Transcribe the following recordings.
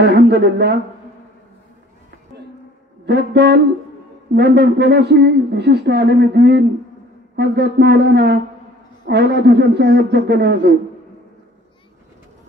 আলহামদুলিল্লাহ। জগদল লন্ডন প্রবাসী বিশিষ্ট আলেমে দ্বীন হযরত মাওলানা আওলাদ হোসেন সাহেব জগদল হুজুর,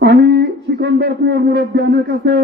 আমি সিকন্দরপুর মুরব্বিয়ানের কাছে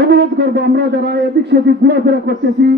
অনুরোধ করব, আমরা যারা এদিক সেদিক ঘোরাফেরা করতেছি,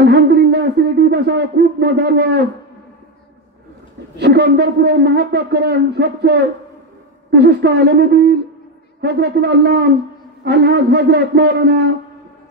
আলহামদুলিল্লাহ সিলেটি ভাষা খুব মজার ওয়াজ। সিকন্দরপুরের মহব্বত করেন সবচেয়ে বিশিষ্ট আলেমে দ্বীন হযরতুল আল্লাম আলহাজ হযরত মাওলানা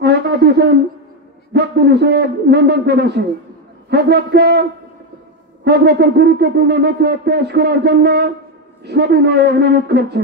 আওলাদ হোসেন জগদল সাহেব লন্ডন প্রবাসী। হযরতের গুরুত্বপূর্ণ নথিহত পেশ করার জন্য সবিনয় অনুরোধ করছি।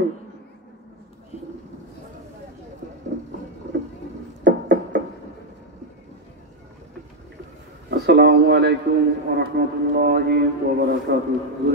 আসসালামু আলাইকুম ওয়া রাহমাতুল্লাহি ওয়া বারাকাতুহু।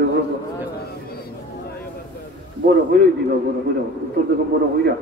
বড় হইল দিবা, বড় হইল উত্তর থেকে বড় হইরা।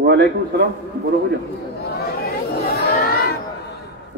ওয়ালাইকুম সালাম, বড় হইরা।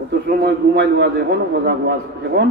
অত সময় ঘুমাইল ওয়াজ, এখনো মজা ওয়াজ, এখন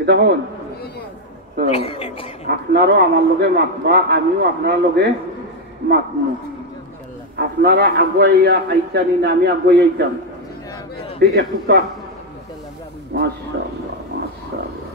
এটা হন তো আপনারও আমার লগে মাতবা, আমিও আপনার লগে মাতমু। আপনারা আগুয়াইয়া আইতানি না আমি আগুয়াই আইতাম, এই একটা মাশাআল্লাহ মাশাআল্লাহ।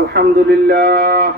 আলহামদুলিল্লাহ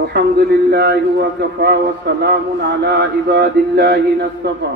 আলহামদুলিল্লাহ ওয়া কাফা ওয়া সালামুন আলা ইবাদিল্লাহি নাসফা।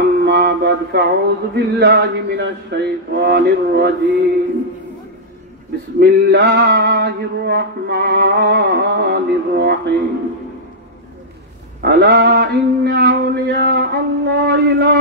أما بعد فأعوذ بالله من الشيطان الرجيم. بسم الله الرحمن الرحيم. ألا إن أولياء الله لا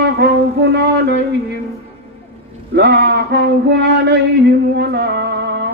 خوف عليهم ولا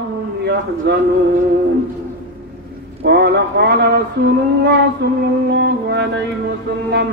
هم يحزنون. قال رسول الله صلى الله عليه وسلم: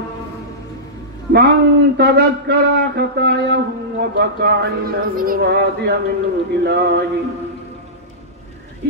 من تذكر خطاياه وبكى عينه راضيا منه إلهي.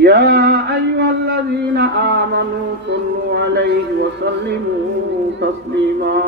يا أيها الذين آمنوا صلوا عليه وسلموا تسليما.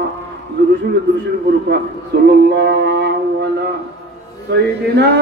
درشل بركة صلى الله على سيدنا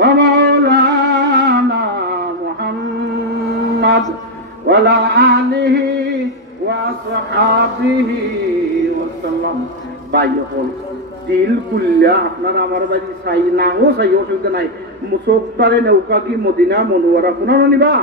ومولانا محمد وعلى آله وصحابه وسلم. বাইয়ল দিল কুল্লা আপনারা আমার বাড়ি চাই নাও চাই, অসুবিধা নাই। মুসফতারে নৌকা কি মদিনা মনোয়ারা কোন নিবা,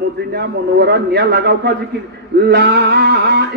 মদিনা মনোয়ারা নিয়া লাগাও কা জিকির লা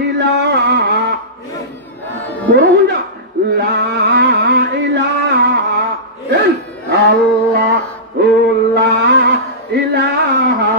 ইলাহা বড় হইয়া লা ইলাহা ইল্লাল্লাহ লা ইলাহা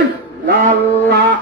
ইল্লাল্লাহ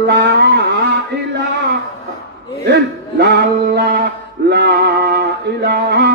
লা লা ইলাহা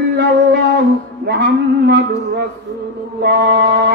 ইল্লাল্লাহ মুহাম্মাদুর রাসূলুল্লাহ।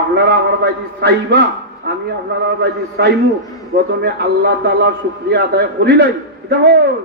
আপনারা আমার বাইজি চাইবা, আমি আপনারা বাইজি চাইমু। প্রথমে আল্লাহ তাআলার শুকরিয়া আদায় করিলাই। এটা হল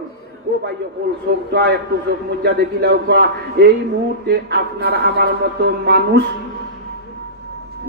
ও ভাই হল চোখটা একটু চোখ মুজা দেখিলাও পা। এই মুহূর্তে আপনার আমার মতো মানুষ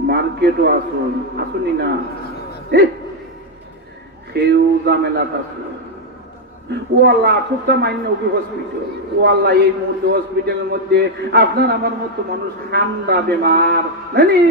মার্কেটও আসুনি না, সেও জামেলা আছে। ও আল্লাহ সবটা মান্য হসপিটাল, ও আল্লাহ এই মুহূর্তে হসপিটালের মধ্যে আপনার আমার মতো মানুষ ঠান্ডা বেমার জানি,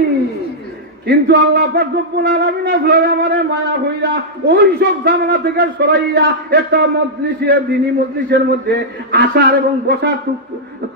কিন্তু আল্লাহ পাক রব্বুল আলামিন আমারে মায়া হইয়া ওই সব ঝামেলা থেকে সরাইয়া একটা মজলিসে দ্বীনি মজলিসের মধ্যে আসার এবং বসার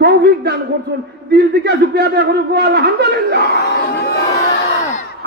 তৌফিক দান করছেন। দিল থেকে শুকরিয়া আদায় করি আলহামদুলিল্লাহ।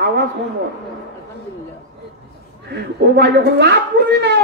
আওয়াজ কম ও ভাই, যখন লাভ বুঝি না,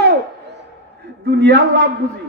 দুনিয়ার লাভ বুঝি।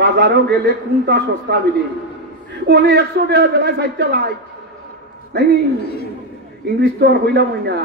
বাজারেও গেলে কোনটা সস্তা মিলে, ওনে 100 টাকা বেলায় 60টা লাইট নাই, ইংলিশ তো আর হইলাম হই না,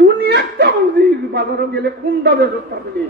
দুনিয়াটা বুঝি। বাজারেও গেলে কোনটা সস্তা মিলে,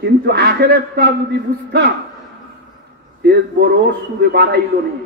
কিন্তু আখেরাতটা যদি বুঝতাম এর বড় সুরে বাড়াইল নি।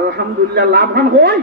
আলহামদুলিল্লাহ লাভবান হই।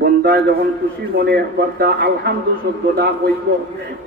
বন্দায় যখন খুশি মনে একবার আলহামদু শব্দটা কইব,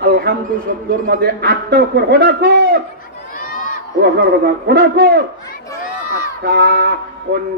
আলহামদু শব্দর মাঝে 8টা অক্ষর হঠাৎ ও আপনার কথা হঠাৎ 8টা।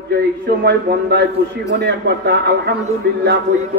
যেই সময় বন্দায় খুশি মনে একবার আলহামদুলিল্লাহ কইব,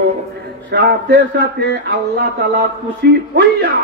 সাথে সাথে আল্লাহ তাআলা খুশি হইয়া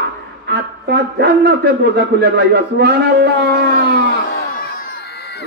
8টা জান্নাতের দরজা খুলে রাইবা। সুবহানাল্লাহ।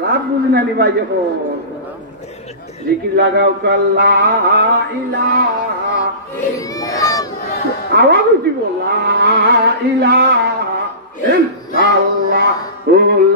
লাভ বুঝি না নি ভাই, এখন জিকির লাগাও লা ইলাহা আওয়াজ উঠিব লা ইলাহা ইল্লাল্লাহ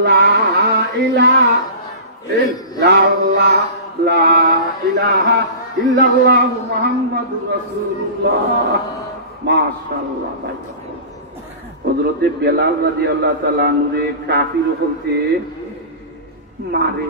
লা ইলাহা ইল্লাল্লাহ লা ইলাহা ইল্লাল্লাহ মুহাম্মাদুর রাসূলুল্লাহ। মাশাআল্লাহ। ভাই হযরতে বেলাল রাদিয়াল্লাহু তাআলা নূরে কাফির হতে মারে।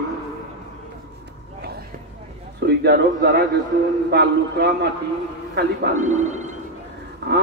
সৈদারব যারা গেছেন বালুকা মাটি খালি বালু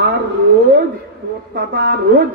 আর রোজ দাদা রোজ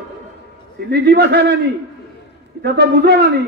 সিলিজি বাসায় নানি এটা তো বুঝো নানি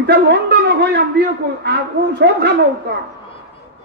এটা লন্ডন হয় আমি সব খানো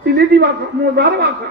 সিলিজি বাসা মজার বাসা।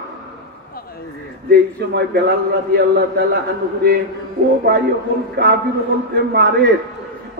যেই সময় বেলাল রাদিয়াল্লাহু তাআলা আনহুরে ও ভাই ওখান কাফির বলতে মারে,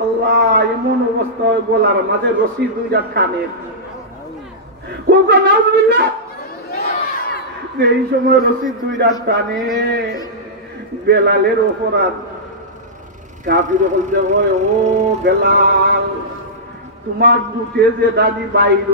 আল্লাহ এমন অবস্থা হয় গলার মাঝে রশি দুইটা টানে। এই সময় রশি দুইটা টানে বেলালের অপরাধ। কাফির বলতে হয় ও বেলাল তোমার দুটে যে দাদি বাইর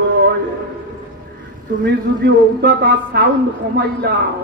তুমি যদি ওটা তার সাউন্ড কমাইলাও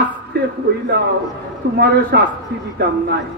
আস্তে কইলাও তোমার শাস্তি দিতাম নাই।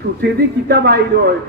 ছুটে দিয়ে কিতা বাইর হয়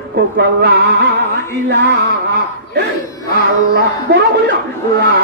আল্লাহ বড় হইয়া লা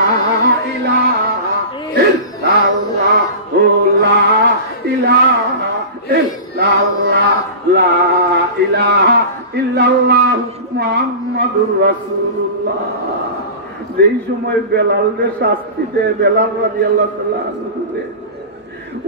ইলাহা ইল্লাল্লাহ লা ইলাহা ইল্লাল্লাহ লা ইলাহা ইল্লাল্লাহ মুহাম্মাদুর রাসূলুল্লাহ। যেই সময় বেলালের শাস্তি দেয় বেলাল রাদিয়াল্লাহু তাআলা আনহু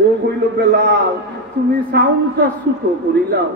ও কইল বেলাল তুমি সাউন্ডটা ছোট করিলাও।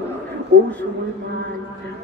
ও সময়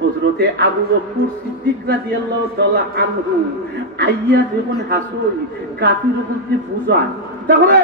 হযরতে আবু বকর সিদ্দিক রাদিয়াল্লাহু তাআলা আনহু আইয়া যখন হাসল কাফির বলতে বুঝায় তাহলে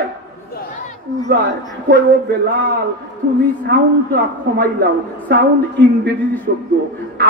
বুঝায় কই ও বেলাল তুমি সাউন্ডটা কমাইলাও। সাউন্ড ইংরেজি শব্দ,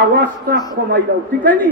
আওয়াজটা কমাইলাও ঠিক আছে।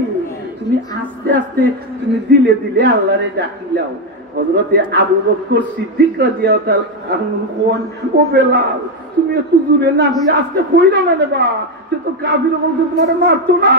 তুমি আস্তে আস্তে তুমি দিলে দিলে আল্লাহরে ডাকিলাও। হযরতে আবু বকর সিদ্দিক রাদিয়াল্লাহু তাআলা আনহু ও বেলাল তুমি এত জোরে না হই আস্তে কইলা না দেবা সে তো কাফির বলতে তোমার মারতো না।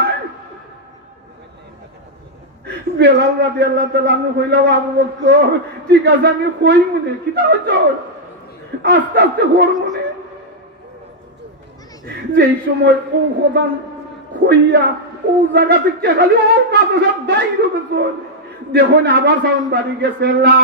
বেলাল রাদিয়াল্লাহু তাআলা আনহু কইলা আবু বকর ঠিক আছে আমি কই মনে কিটা হইতো আস্তে আস্তে কর মনে। যেই সময় ও খোদান কইয়া ও জায়গা থেকে খালি ও মাথা সব বাইর হইতো দেখুন আবার সাউন্ড বাড়ি গেছে লা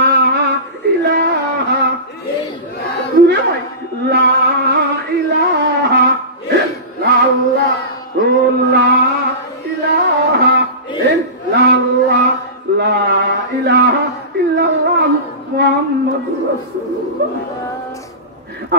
ইলাহা ইল্লাল্লাহ লা ইলাহা ইল্লাল্লাহ লা ইলাহা ইল্লাল্লাহ লা ইলাহা ইল্লাল্লাহ মুহাম্মাদুর রাসূলুল্লাহ।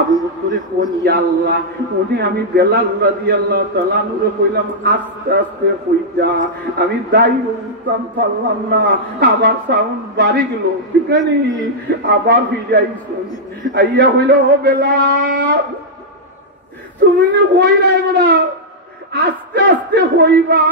আবু বকর কোন ইয়া আল্লাহ উনি আমি বেলাল রাদিয়াল্লাহু তাআলা নূরে কইলাম আস্তে আস্তে কইতা আমি দাই উঠতাম পারলাম না। আবার সাউন্ড বাড়ি গেল ঠিক আছে আবার ফিরাইছো আইয়া হইল ও বেলাল তুমি না কই নাই বড়া আস্তে আস্তে কইবা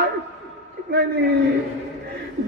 ঠিক আছে।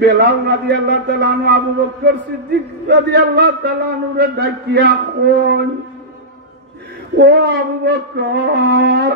বেলাল রাদিয়াল্লাহু তাআলা আবু বকর সিদ্দিক রাদিয়াল্লাহু তাআলা নূরে ডাকিয়া কোন ও আবু বকর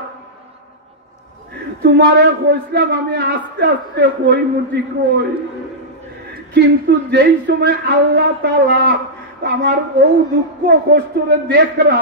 তোমারে কইছিলাম আমি আস্তে আস্তে কই মুটি কই, কিন্তু যেই সময় আল্লাহ তাআলা আমার ও দুঃখ কষ্টরে দেখরা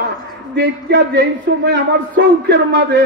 দেখিয়া যেই সময় আমার চৌকের মাঝে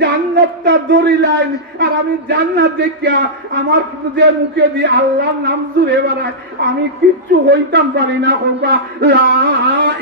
জান্নাতটা ধরিলেন আর আমি জান্নাত দেখিয়া আমার যে মুখে দিয়ে আল্লাহর নাম জুড়ে বেড়ায় আমি কিচ্ছু হইতাম পারি না। হোকা লা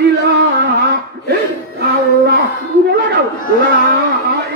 ইলাহা ইল্লাল্লাহ জুড়ে লাগাও লা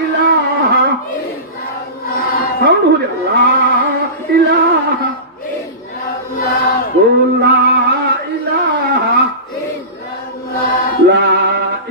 ইলাহা সাউন্ড হলে লা ইলাহা ইল্লাল্লাহ লা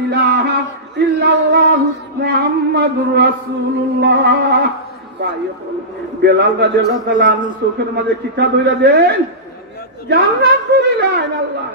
ইলাহা ইল্লাল্লাহ মুহাম্মাদুর রাসূলুল্লাহ। বেলাল রাদিয়াল্লাহু তাআলা আনহু চোখের মাঝে কিতা ধইরা দেন জান্নাত ধরিলেন আল্লাহ।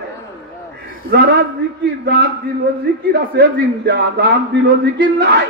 যারা জিকির দাঁত দিল জিকির আছে জিন্দা, দাঁত দিল জিকির নাই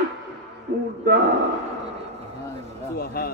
উদা।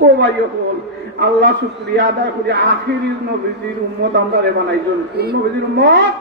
ও ভাই হল আল্লাহ শুকরিয়া আদায় করি আখির নবীজির উম্মত আমরা বানাইছেন। কোন নবীজির উম্মত?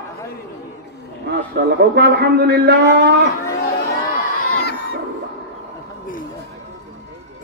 মাশাআল্লাহ হোক আলহামদুলিল্লাহ।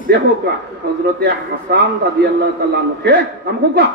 দেখো কা হযরতে হাসান রাদিয়াল্লাহু তাআলা আনহুকে নাম কোকা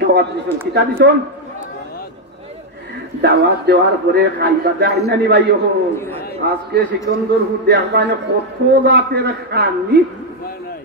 দাওয়াত দিছেন কিতা দিছেন দাওয়াত দেওয়ার পরে খাইবা দেয় না নি ভাই আজকে সিকন্দরপুর দেখবা না কত জাতের খানি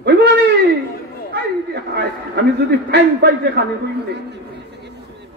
ওই বলি আমি যদি ফাইন পাইতে খানি কইলে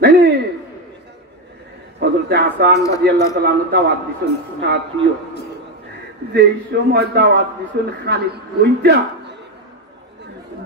নাই হযরত হাসান রাদিয়াল্লাহু তাআলা আনহু দাওয়াত দিছেন সাথীও যেই সময় দাওয়াত দিছেন খানি ওইটা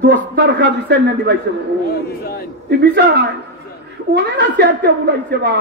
দস্তার খা বিছাই না দিবাইছে ও এই বিছাই ওনে না চেয়ারটা বুলাইছে বা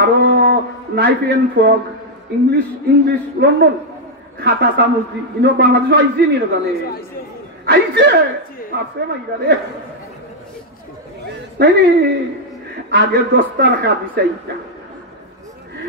আরো knife and fork English London খাতা চামচ ইনো বাংলাদেশ আইছে নি জানে আইছে আছে মাইরা রে নাই আগে দস্তার খা বিছাইতা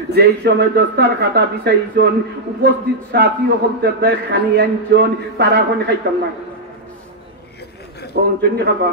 যেই সময় দস্তার খাতা বিছাইছন উপস্থিত সাথী হলতে দেয় খানি আনছন তারা এখন খাইতাম না পৌঁছনি খাবা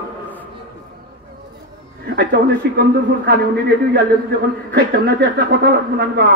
আচ্ছা উনি সিকন্দরপুর খানি উনি রেডি গেলে যখন খাইতাম না একটা কথা লাগবো না বা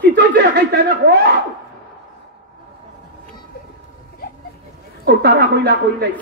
কি তো খাইতাম না ও তারা কইলাই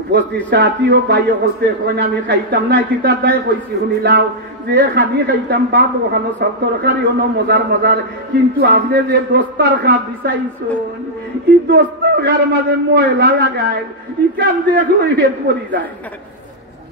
উপস্থিত সাথীও বাইও করতে আমি খাইতাম না কিতাব দায় কইছি শুনিলাও যে খানি খাইতাম বাপ ওখানে সব তরকারি অন্য মজার কিন্তু আপনি যে দস্তার খা বিচাইছেন এই দস্তার খার মাঝে ময়লা লাগায় ই কাম দেখলো ফের পড়ি যায়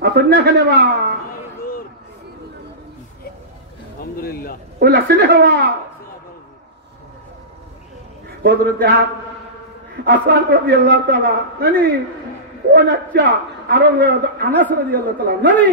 আসেন না খানে বা আলহামদুলিল্লাহ ওই লাগছে না খাওয়া হযরত হাসান রাদিয়াল্লাহু তাআলা নানি কোন আচ্ছা আরো আনাস রাদিয়াল্লাহু তাআলা নানি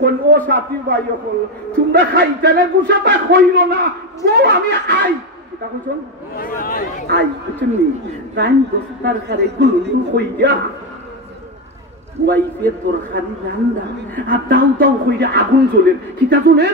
কোন ও সাথী ভাই হল তোমরা খাইতে না গুছাটা কইল না বউ আমি আই এটা কইছন আই বুঝছেন নি টাইম দস্তার খারে গুলো কইয়া ওয়াইফের তরকারি রান্না আর দাও কইরা আগুন জ্বলে কিটা জ্বলে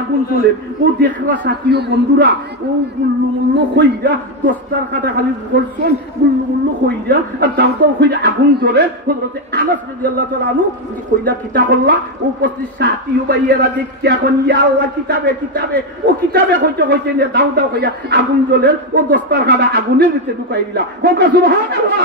আগুন চলে ও দেখলা সাথীয় বন্ধুরা ও গুল্লু মুল্লু কইরা দস্তার কাটা খালি করছেন গুল্লু মুল্লু কইরা আর দাও কইরা আগুন জ্বলে হযরত আনাস রাদিয়াল্লাহু তাআলা আনহু কইলা কিতা করলা উপস্থিত সাথীও ভাইয়েরা দেখছে এখন ইয়া আল্লাহ কিতাবে ও কিতাবে কইতে নিয়ে দাও কইয়া আগুন জ্বলে ও দস্তার কাটা আগুনের ভিতরে ঢুকাই দিলা কোকা সুবহানাল্লাহ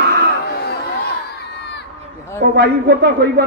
ও ভাই কথা কইবা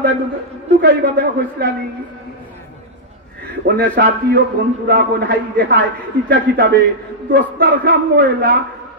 ঢুকাইবা দেয়া কইছলানি ওনে সাথীও বন্ধুরা কোন হাই দেখায় ইটা কিতাবে দস্তার খাম ময়লা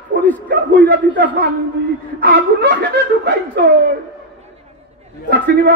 পরিষ্কার কইরা দিতা পানি আগুন খেতে ঢুকাইছ লাগছে নিবা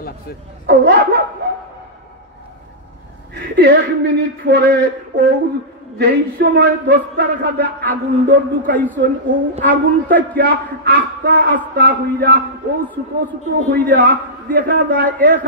লাগছে এক মিনিট পরে ও যেই সময় দস্তার খাদা আগুন ঢুকাইছেন ও আগুন থাকিয়া আস্তা হইরা ও সুতো হইরা দেখা যায় এক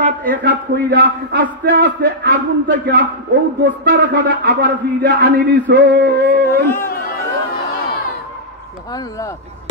হাত হইরা আস্তে আস্তে আগুন থাকিয়া ও দস্তার খাদা আবার ফিরা আনি দিছেন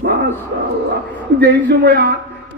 মাশাআল্লাহ যেই সময়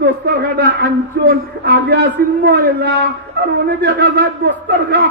দস্তার খাদা আনছন আগে আসিল ময়লা আর ওনে দেখা যায় দস্তার খা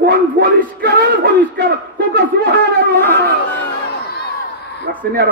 কোন পরিষ্কার কোকা সুবহানাল্লাহ লাগছে না আর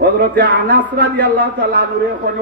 হযরত আনাস রাদিয়াল্লাহু তাআলা নূরে কোন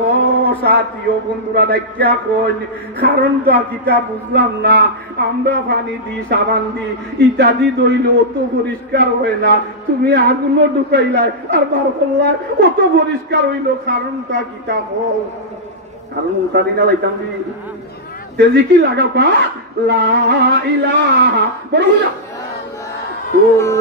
সাথীও বন্ধুরা দেখা কোন কারণ তো কিতা বুঝলাম না আমরা পানি দি সাবান দি ইত্যাদি দইল অত পরিষ্কার হয় না তুমি আগুনও ঢুকাইলাই আর বার করলাই অত পরিষ্কার হইল কারণটা কিতা হও কারণ উঠানি না লাইতাম তেজি কি লাগাও কা লা ইলাহা বলো না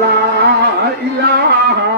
লা ইলাহা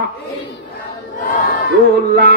লা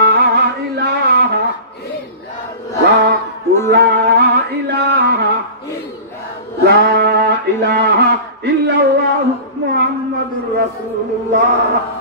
ইলাহা লা ইলাহা লা ইলাহা ইল্লাল্লাহ মুহাম্মাদুর রাসূলুল্লাহ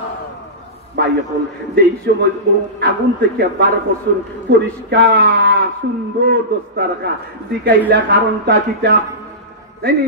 বাইয়কুল এই সময় আগুন থেকে বার করছেন পরিষ্কার সুন্দর দস্তারখা দিকাইলা কারণটা কিটা জানি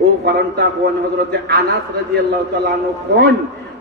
ও কারণটা কোন হযরত আনাস রাদিয়াল্লাহু তাআলা আনহু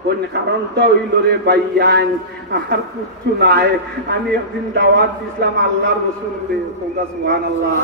কোন কারণটা হইল রে ভাইয়ান আর কিছু নাই আমি একদিন দাওয়াত দিছিলাম আল্লাহর রাসূলকে সুবহানাল্লাহ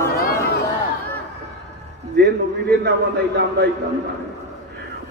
যে নবীর নাম নাইলাম রাইতাম না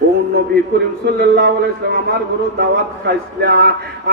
ও নবী করিম সাল্লাল্লাহু আলাইহি ওয়াসাল্লাম আমার ঘরে দাওয়াত খাইছিলা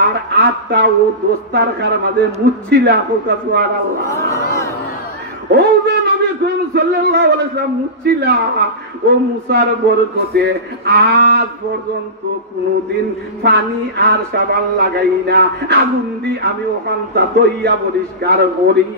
আর আটটা ও দস্তারখার মাঝে মুছিলা সুবহানাল্লাহ ও যে নবী করিম সাল্লাল্লাহু আলাইহি ওয়াসাল্লাম মুছিলা ও মুসার বরকতে আজ পর্যন্ত কোনদিন পানি আর সাবান লাগাই না, আগুন দি আমি ওখানটা দইয়া পরিষ্কার করি।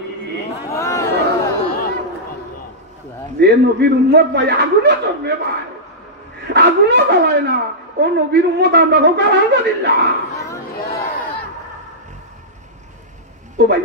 যে নবীর উম্মত ভাই আগুনও চলবে ভাই, আগুনও জ্বালায় না, ও নবীর উম্মত আমরা হোক আলহামদুলিল্লাহ। ও ভাই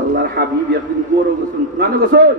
আল্লাহর হাবিব একদিন গরু গোসল মানে গোসল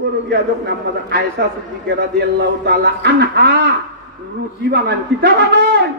গরু গিয়া যখন আমাদের আয়েশা সিদ্দিকা রাদিয়াল্লাহু তাআলা আনহা রুটি বানান কিতা বানান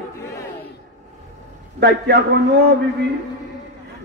দাইয়া কোনো বিবি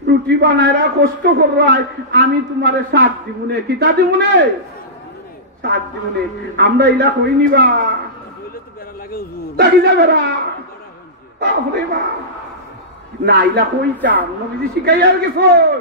রুটি বানায়রা কষ্ট কররাই আমি তোমারে সাথ দিবুনে কিতা দিবুনে সাথ দিবুনে আমরা ইলা কই নিবা লাগি যাবে রা ওরে বা না ইলা কইতা নবীজি শিখাইয়ার গেছন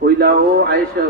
কইলা ও আয়েশা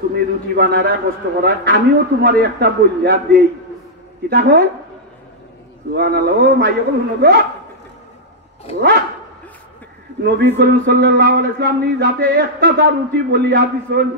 তুমি রুটি বানারা কষ্ট করা আমিও তোমারে একটা বইলা দেই কিতা কই সুবহানাল্লাহ ও মাইয়া কল শুনো গো আল্লাহ নবী করিম সাল্লাল্লাহু আলাইহি ওয়াসাল্লাম নি যাতে একটা তা রুটি বলিয়া দিছেন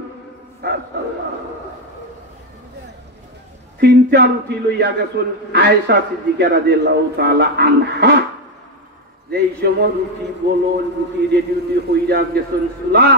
তিনটা রুটি লইয়া গেছেন আয়েশা সিদ্দিকা রাদিয়াল্লাহু তাআলা আনহা। যেই সময় রুটি বলন রুটি রেডি হইয়া গেছেন সুলা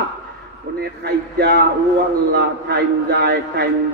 অনেক খাইতা ও আল্লাহ টাইম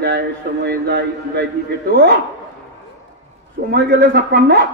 যায় সময় যায় গাই দিতে তো সময় গেলে 56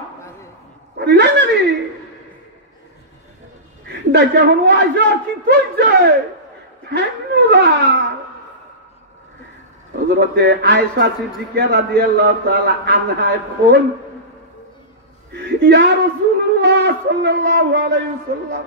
করিলেন নানি দেখা হলো আইসা কি কইছে ধন্যবাদ হযরতে আয়েশা সিদ্দিকা রাদিয়াল্লাহু তাআলা আনহা বলেন ইয়া রাসূলুল্লাহ সাল্লাল্লাহু আলাইহি ওয়াসাল্লাম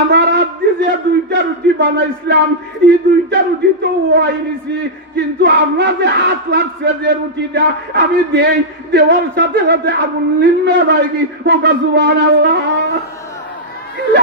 আমার আব্দি যে দুইটা রুটি বানাইছিলাম এই দুইটা রুটি তো ওয়াই নিছি কিন্তু আমার যে হাত লাগছে যে রুটিটা আমি দেই দেওয়ার সাথে সাথে আগুন নিম্ন রাখি ওকা সুবহানাল্লাহ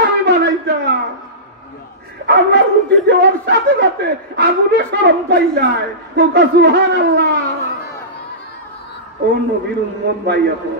আমি বানাইতাম আমার রুটি দেওয়ার সাথে সাথে আগুনে শরম পাই যায় ওকা সুবহানাল্লাহ। ও নবীর উম্মত ভাই এখন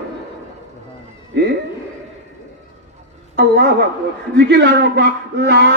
আল্লাহু আকবার জিকির লাগাবা লা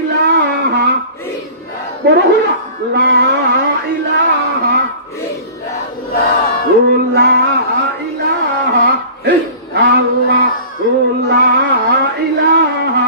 ইলাহা ইল্লাল্লাহ বড় হলো লা ইলাহা ইল্লাল্লাহ লা ইলাহা ইল্লাল্লাহ লা ইলাহা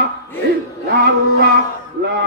ইল্লাল্লাহ লা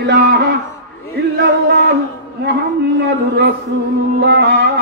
ইলাহা ইল্লাল্লাহ মুহাম্মাদুর রাসূলুল্লাহ।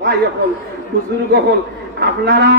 ভাই এখন বুজুর্গ হল আপনারা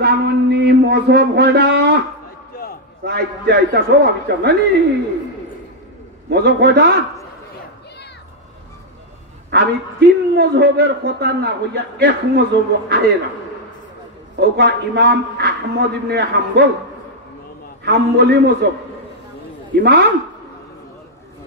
জানেননি মজহব কয়টা চারটা এটা সব আমি জানি মজহব কয়টা আমি 3 মজহবের কথা না হইয়া এক মজহব আয়ে না ওকা ইমাম আহমদ ইবনে হাম্বলি মজহব ইমাম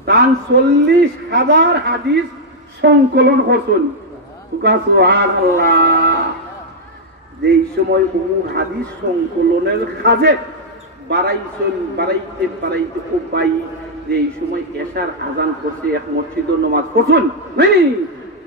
তান 40,000 হাদিস সংকলন করছেন ওকা সুবহানাল্লাহ। যেই সময় অমুক হাদিস সংকলনের কাজে বাড়াইতে খুব পাই যেই সময় এশার আজান করছে এক মসজিদ নামাজ পড়ছেন নাই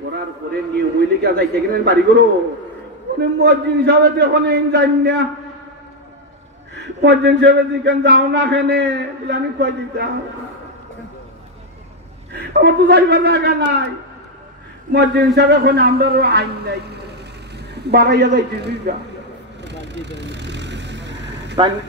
করার পরে নিয়ে মহিলিকা যাইতে গেলেন বাড়ি করো মসজিদ হিসাবে এখন জানি না মসজিদ হিসাবে যেখানে যাও না খেনে আমি কয় দিতাম আমার তো যাইবার জায়গা নাই মসজিদ হিসাবে এখন আমারও আইন নাই বাড়াইয়া যাইতে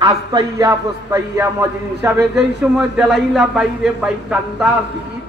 আস্তাইয়া পস্তাইয়া মজিন হিসাবে যেই সময় দেলাইলা বাইরে বাই ঠান্ডা শীত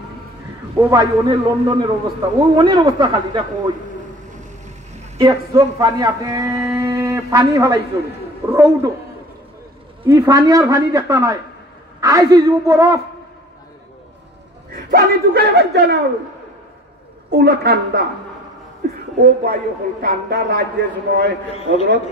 ও ভাই ওনের লন্ডনের অবস্থা ও ওনের অবস্থা খালিটা কই এক যোগ পানি আপনি পানি ফেলাইছেন রৌড ই পানি আর পানি দেখতা নাই আইসি যে বরফ পানি টুকাই পাইছে না ওলা ঠান্ডা ও বায়ু হল ঠান্ডা রাজ্যের সময় হযরত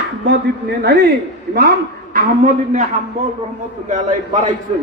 আহমদ ইবনে নানি ইমাম আহমদ ইবনে হাম্বল রহমাতুল্লাহ আলাইহি বাড়াইছেন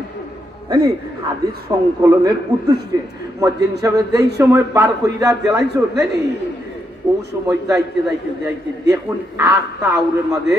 জানি হাদিস সংকলনের উদ্দেশ্যে মসজিদ হিসাবে যেই সময় বার কইরা জেলাইছেন জানি ও সময় যাইতে দেখুন একটা আউরের মাঝে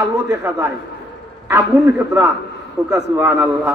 আলো দেখা যায় আগুন ক্ষেত্রা ওকা সুবহানাল্লাহ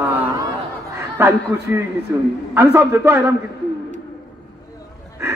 তাই খুশি হয়ে গেছি আমি সব যেত আইলাম কিন্তু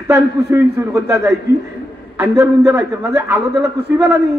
তাই খুশি হয়েছিল কোনটা যাই কি আন্দার উন্দার আইতাম না যে আলো দেলা খুশি বেলানি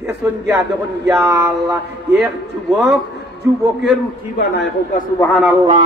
গেছন গিয়া যখন ইয়া আল্লাহ এক যুবক যুবকের রুটি বানায় হোক সুবহানাল্লাহ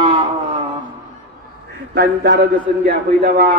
তাই দ্বারা গেছেন গিয়া কইলাবা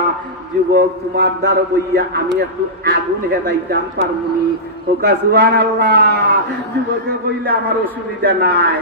যুবক তোমার দ্বারা বইয়া আমি একটু আগুন হেদাইতাম পারমুনি হোক সুবহানাল্লাহ যুবকে কইলে আমার অসুবিধা নাই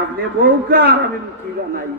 আপনি বউকার আমি রুটি বানাই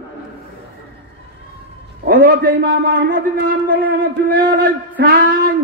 হযরত ইমাম আহমদ ইবনে হাম্বল রাহমাতুল্লাহি আলাইহি ছান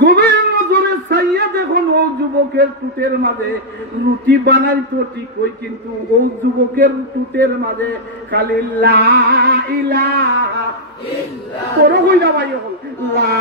গভীর নজরে ছাইয়া দেখুন ও যুবকের টুটের মাঝে রুটি বানাইতো ঠিক হই কিন্তু ও যুবকের টুটের মাঝে খালি লা ইলাহা ইল্লাল্লাহ পড়ো কইলা ভাই হল লা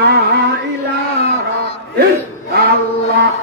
ইলাহা ইল্লাল্লাহ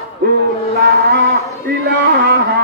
লা ইলাহা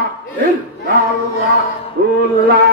ইল্লাল্লাহ লা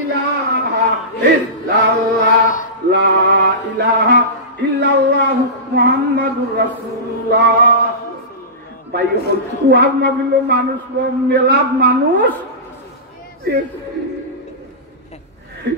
ইলাহা ইল্লাল্লাহ লা ইলাহা ইল্লাল্লাহু মুহাম্মাদুর রাসূলুল্লাহ ভাই হল ওয়াজ মাহফিল মানুষ মেলাদ মানুষ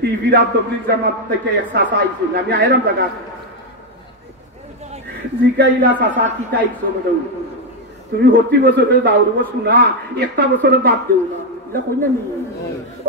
এই বিরাট তবলিগ জামাত থেকে এক চাচা আইছে আমি আইরাম জায়গা জিকাইলা চাচা কি চাইছো তুমি হতি বছরে দাউরব শোনা একটা বছরে দাঁত দেও না এটা কই না নি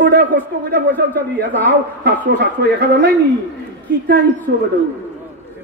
ওটা কষ্ট করে পয়সা চালিয়ে যাও 700 1000 নাই নি কি চাইছো বেটা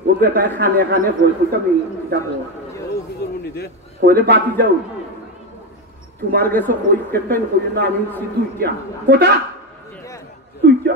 ও বেটা খানে খানে বই কইতা আমি যাবো কইলে বাতি যাও তোমার কাছে ওই কেটাই কই না আমি দুইটা কোটা দুইটা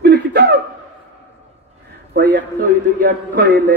বলে কি তাও ওই একটা ওই দুইটা কইলে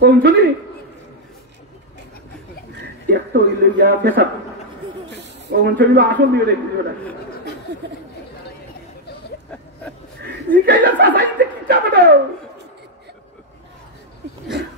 কোন শুনি একটা ওই দুইটা পেশা কোন শুনি আসল দিয়ে রেখে ওটা জিকাইলা সাসাইতে কি চাবে দাও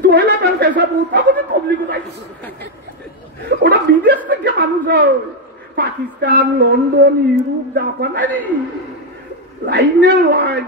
তোলা তার পেশা উঠাবো পাবলিক ওটা বিদেশ থেকে মানুষ হয় পাকিস্তান লন্ডন ইউরোপ জাপান লাইনের লাইন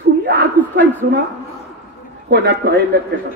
তুমি আর কিছু পাইছো না কয়টা টয়লেট পেশা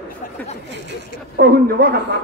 কখন নেবা খাতা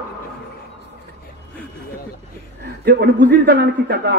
যে অনেক বুঝিল তা না কি টাকা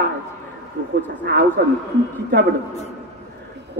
তো চাষা আউসান কি চাবে না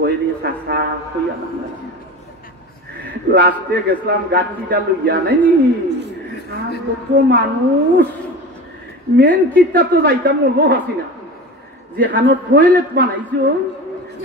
ওই দিয়ে চাষা কইয়া লাস্টে গেছিলাম গাছটিটা লইয়া নাইনি কত মানুষ মেন কিটা তো যাইতাম মনে হাসি না যেখানে টয়লেট বানাইছো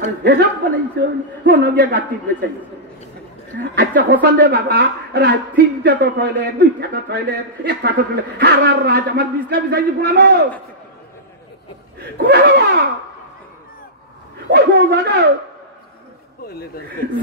আর ভেসাব বানাইছো মনে গিয়া গাছটি বেচাই আচ্ছা হোসান দে বাবা রাত 3টা তো টয়লেট 2টা তো টয়লেট 1টা তো টয়লেট হারার রাত আমার বিছনা বিছাইছি পুরানো বাবা ওই জায়গা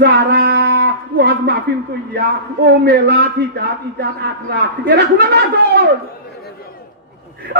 যারা ওয়াজ মাহফিল কইয়া ও মেলা ঠিকা ঠিকা আখড়া এরা কোন না তো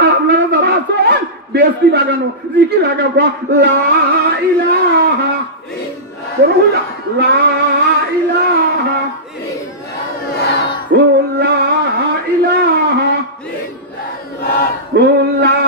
আপনারা যারা আছেন বেশি লাগানো জিকি লাগাবো লা ইলাহা ইল্লাল্লাহ লা ইলাহা ইল্লাল্লাহ লা ইলাহা ইল্লাল্লাহ লা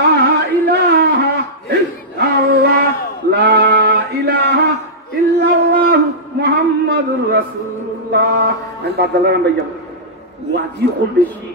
ইলাহা ইল্লাল্লাহ লা ইলাহা ইল্লাল্লাহ মুহাম্মাদুর রাসূলুল্লাহ আমি বাদলাম ভাইয়া ওয়াজি কল বেশি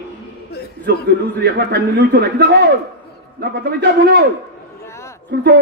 যোগদলু যদি একবার টাইম নিলই তো নাকি দেখো না বাদলাই যাব না শুনতো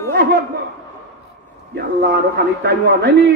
আল্লাহু আকবার ইয়া আল্লাহ আর খানিক টাইম নাইনি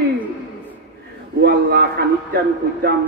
ও আল্লাহ খানিক টাইম কইতাম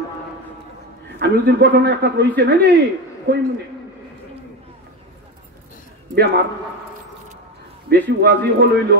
আমি ওদিন ঘটনা একটা কইছে নাইনি কই মনে বেমার বেশি ওয়াজি হইল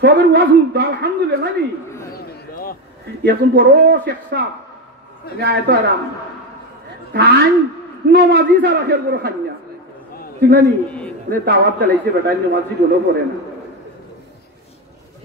সবের ওয়াজ আলহামদুলিল্লাহ নাইনি এখন বড় শেখ সাহেব গায়ে তো আরাম তাই নমাজি সারা খেল বড় খান্না ঠিক না নি দাওয়াত চালাইছে বেটা নমাজি বলেও পড়ে না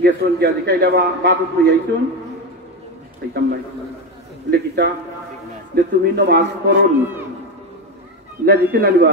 গেছুন গিয়া জিকাইলা বা বাদুত লই আইছুন আইতাম নাই লেখিতা যে তুমি নমাজ পড়ো নি ইলা জিকে না নিবা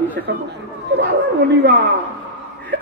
এই শেখা বলিবা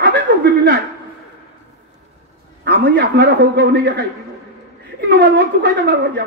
আমি বলতে নাই আমি আপনারা হোক উনি খাই দিব নমাজ তো খাইতাম না ভাইয়া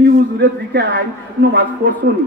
এই হুজুরের দিকে আই নমাজ পড়ছো নি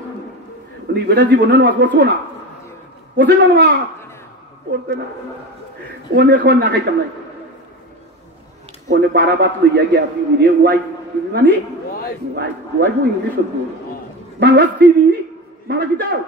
উনি বেটা জীবনে নমাজ পড়ছো না পড়ছে না নমাজ পড়ছে না উনি এখন না খাইতাম নাই উনি বারাবাত লইয়া গিয়া বিবিরে ওয়াই বিবি মানে ওয়াই ওয়াই বো ইংলিশ হতো বাংলা সিরি বাংলা কি দাও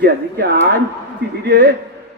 গিয়া দিকে আই বিবিরে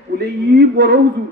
বলে ই বড় হুজুর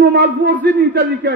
নমাজ পড়ছে নি তা দিকে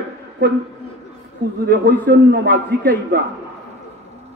হুজুরে হইছেন নমাজ জিকাইবা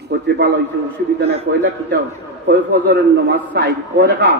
করতে ভালো হইছে অসুবিধা নাই কয়লা কিটাও কয় ফজরের নমাজ চাই কয় রাখা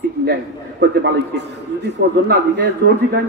শিখলাই করতে ভালো হইছে যদি ফজর না জিকায় জোর জিকাই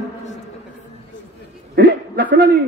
হ্যাঁ লাগছে না নি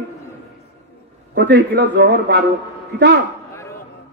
কত কিলো জহর 12 কিতাব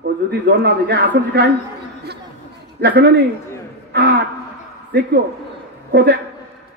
ও যদি জোর না জিকায় আসর জিকাই লাগছে না নি আর দেখো কত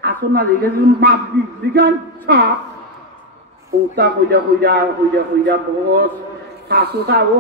আসর না জিকায় মাপ জিকান ছাপ ওটা হইয়া বস শাশুটা ও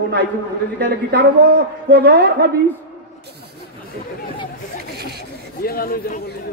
ও নাই তো বুঝে জিকাইলে গিটার হবো ফজর হবি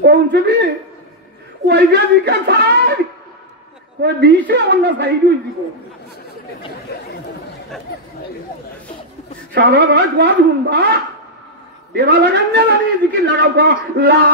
পৌঁছবি ওই যে জিকা চাই ওই বিশে অন্য সাইড হয়ে দিব সারা রাত ওয়াজ শুনবা এবার লাগান না জানি দিকে লাগাও লা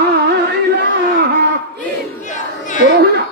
ইলাহা ইল্লাল্লাহ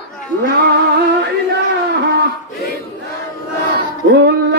লা ইলাহা ইল্লাল্লাহ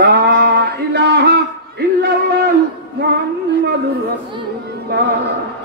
লা ইলাহা ইল্লাল্লাহ মুহাম্মাদুর রাসূলুল্লাহ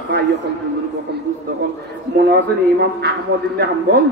ভাই যখন যখন তখন মনে আছে ইমাম আহমদ ইবনে হাম্বল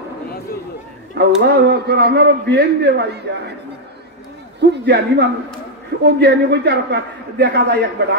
আল্লাহু আকবার আপনারা বিয়েন দে ভাই খুব জ্ঞানী মানুষ ও জ্ঞানী কইতে আর দেখা যায় একবার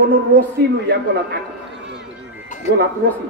ওর রশি লইয়া গোলাপ রশি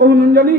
ও নুন জানি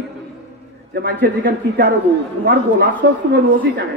যে মানুষের যেখানে পিতার হবো তোমার গোলাপ সব সময় রশি টানে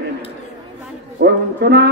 ওই শুনছো না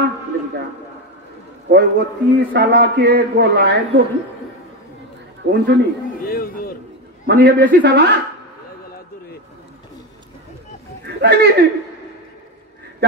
ওই অতি সালাকে গলায় দড়ি শুনছনি মানে এ বেশি সালা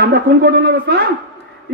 আমরা কোন ঘটনা বলতাম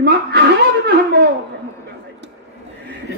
ইমাম আহমদ ইবনে হাম্বল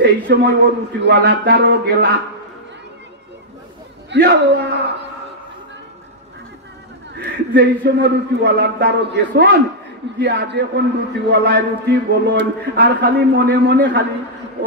এই সময় ওর রুটিওয়ালার দ্বারও গেলা যেই সময় রুটিওয়ালার দ্বারও গেছন গিয়া যখন রুটিওয়ালায় রুটি বলুন আর খালি মনে মনে খালি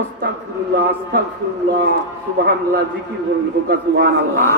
আস্তাগফিরুল্লাহ আস্তাগফিরুল্লাহ সুবহানাল্লাহ জিকির বলুন হোক সুবহানাল্লাহ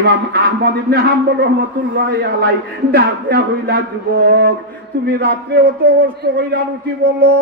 ইমাম আহমদ ইবনে হাম্বল রহমাতুল্লাহি আলাইহি ডাক দেয়া হইলা যুবক তুমি রাতে অত কষ্ট কইরা রুটি বলো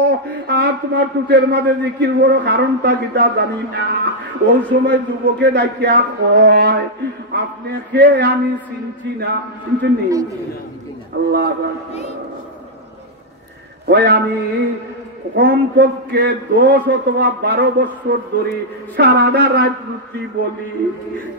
আর তোমার টুটের মাঝে জিকির বড় কারণটা কিটা জানি না ওই সময় যুবকে ডাকিয়া কয় আপনি কে আমি চিনছি না চিনছেন আল্লাহ ওই আমি কমপক্ষে 10 অথবা 12 বছর ধরে সারাটা রাত রুটি বলি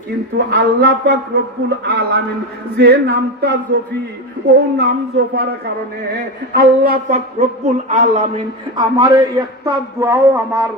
কিন্তু আল্লাহ পাক রব্বুল আলামিন যে নামটা জপি ও নাম জপার কারণে আল্লাহ পাক রব্বুল আলামিন আমারে একটা দোয়াও আমার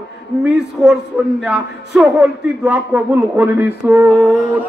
মিস করছেন না সকলটি দোয়া কবুল করে নিছেন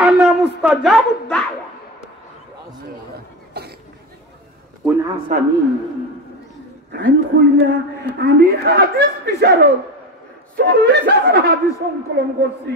আনা মুস্তাজাবুদ দাওয়া কোন হাসানি আমি হাদিস বিচারক 40,000 হাদিস সংকলন করছি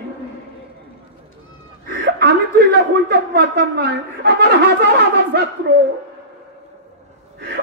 আমি তো এলা কইতাম পারতাম নাই আমার হাজার হাজার ছাত্র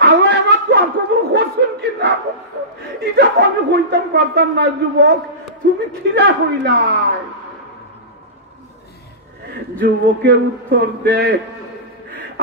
আল্লাহ আমার তো কবুল করছেন কি না এটা আমি কইতাম পারতাম না যুবক তুমি খিরা কইলাই যুবকের উত্তর দে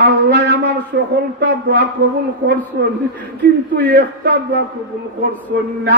আল্লাহ আমার সকলটা দোয়া কবুল করছেন কিন্তু একটা দোয়া কবুল করছেন না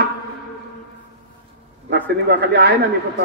লাগছে নি বা খালি আয় না নি কথা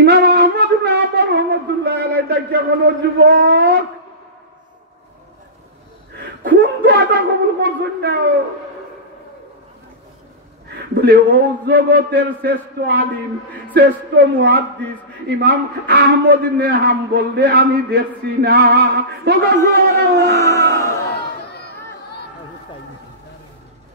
ইমাম আহমদ ইবনে হাম্বল রাহমাতুল্লাহি আলাইহি ডাকিয়া বলো যুবক কোন দোয়াটা কবুল করছেন না বলে ও জগতের শ্রেষ্ঠ আলিম শ্রেষ্ঠ মুহাদ্দিস ইমাম আহমদ ইবনে হাম্বল রে আমি দেখছি না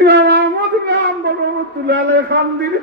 ইমাম আহমদ ইবনে হাম্বল রাহমাতুল্লাহি আলাইহি খানদির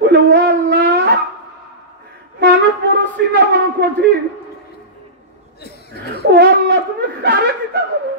বলে ও আল্লাহ মানব বড় সিনা বড় কঠিন ও আল্লাহ তুমি কারে দিতা করো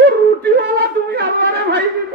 ও রুটিওয়ালা তুমি আমারে ভাই দিব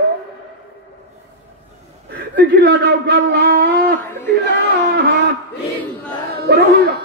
দেখি লাগাও আল্লাহ ইলাহা ইল্লাল্লাহ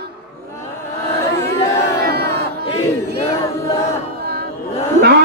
লা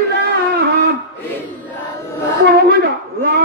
ইলাহা ইল্লাল্লাহ লা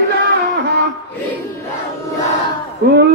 ইলাহা ইল্লাল্লাহ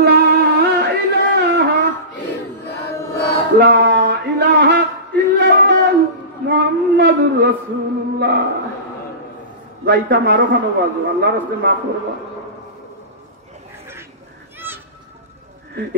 লা ইলাহা ইল্লাল্লাহ লা ইলাহা ইল্লাল্লাহ মুহাম্মাদুর রাসূলুল্লাহ যাইতাম আরো খানো বাজু আল্লাহর রাস্তায় মাফ করবো।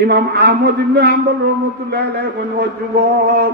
ইমাম আহমদ ইবনে হাম্বল রহমতুল্লাহ আলাইহি কোন যুবক,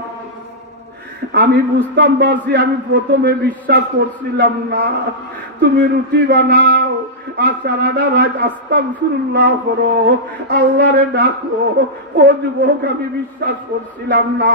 আমি বুঝতাম পারছি, আমি প্রথমে বিশ্বাস করছিলাম না। তুমি রুটি বানাও আর সারাটা রাত আস্তাগফিরুল্লাহ করো, আল্লাহরে ডাকো। ও যুবক, আমি বিশ্বাস করছিলাম না।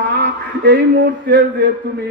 এই মুহূর্তে যে তুমি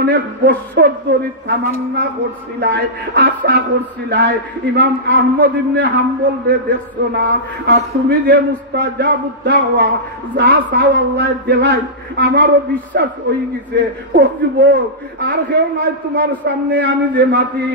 অনেক বছর ধরে তামান্না করছিলাই, আশা করছিলাই, ইমাম আহমদ ইবনে হাম্বল রে দেখছো না, আর তুমি যে মুস্তাজাবুদ দাওয়া যা চাও আল্লাহ দেলাই, আমারও বিশ্বাস হয়ে গেছে। ও যুবক, আর কেউ নাই তোমার সামনে, আমি যে মাটি,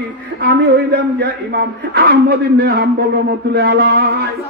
আমি হইলাম গিয়া ইমাম আহমদ ইবনে হাম্বল রাহমাতুল্লাহ আলাইহি।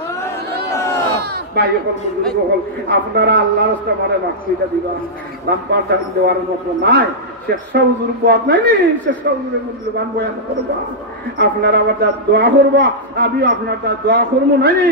ভাই হল আপনারা আল্লাহর রাস্তা মারে বাকিটা দিবা, লাম্পার টাইম দেওয়ার মতো নাই। শেখ সাহুজুর পথ নাই নি, শেখ সাহুজুরের মূল্যবান বয়ান করবা, আপনারা আবার দোয়া করবা, আমিও আপনার দোয়া করবো নাই নি।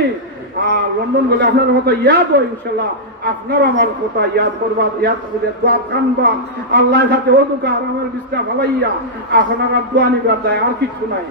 আর লন্ডন গেলে আপনার কথা ইয়াদ হয় ইনশাল্লাহ, আপনার আমার কথা ইয়াদ করবা, ইয়াদ করে দোয়া কানবা, আল্লাহর সাথে ও দুকা আমার বিশ্বাস ভালাইয়া আপনারা দোয়া নিবার দেয়। আর কিছু নাই।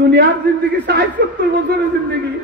দুনিয়ার জিন্দগি ৬০-৭০ বছরের জিন্দগি,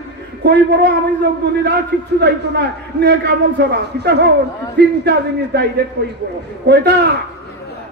কই বড় আমি যোগ দুনিয়ার আর কিচ্ছু যাইতো না, নেক আমল ছাড়া। কিতা হন ৩টা জিনিস ডাইরেক্ট কইব। কয়টা?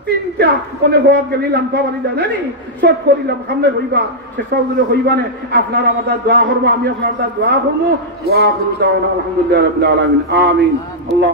৩টা। অনেক হওয়ার গেলি লাম্পা বাড়ি যায় জানি, শট করিলাম সামনে হইবা, সে সব হইবা না। আপনার আমার দোয়া করবো, আমি আপনার দোয়া করবো। দোয়া করবো, আলহামদুলিল্লাহ রাব্বিল আলামিন, আমিন। আল্লাহ।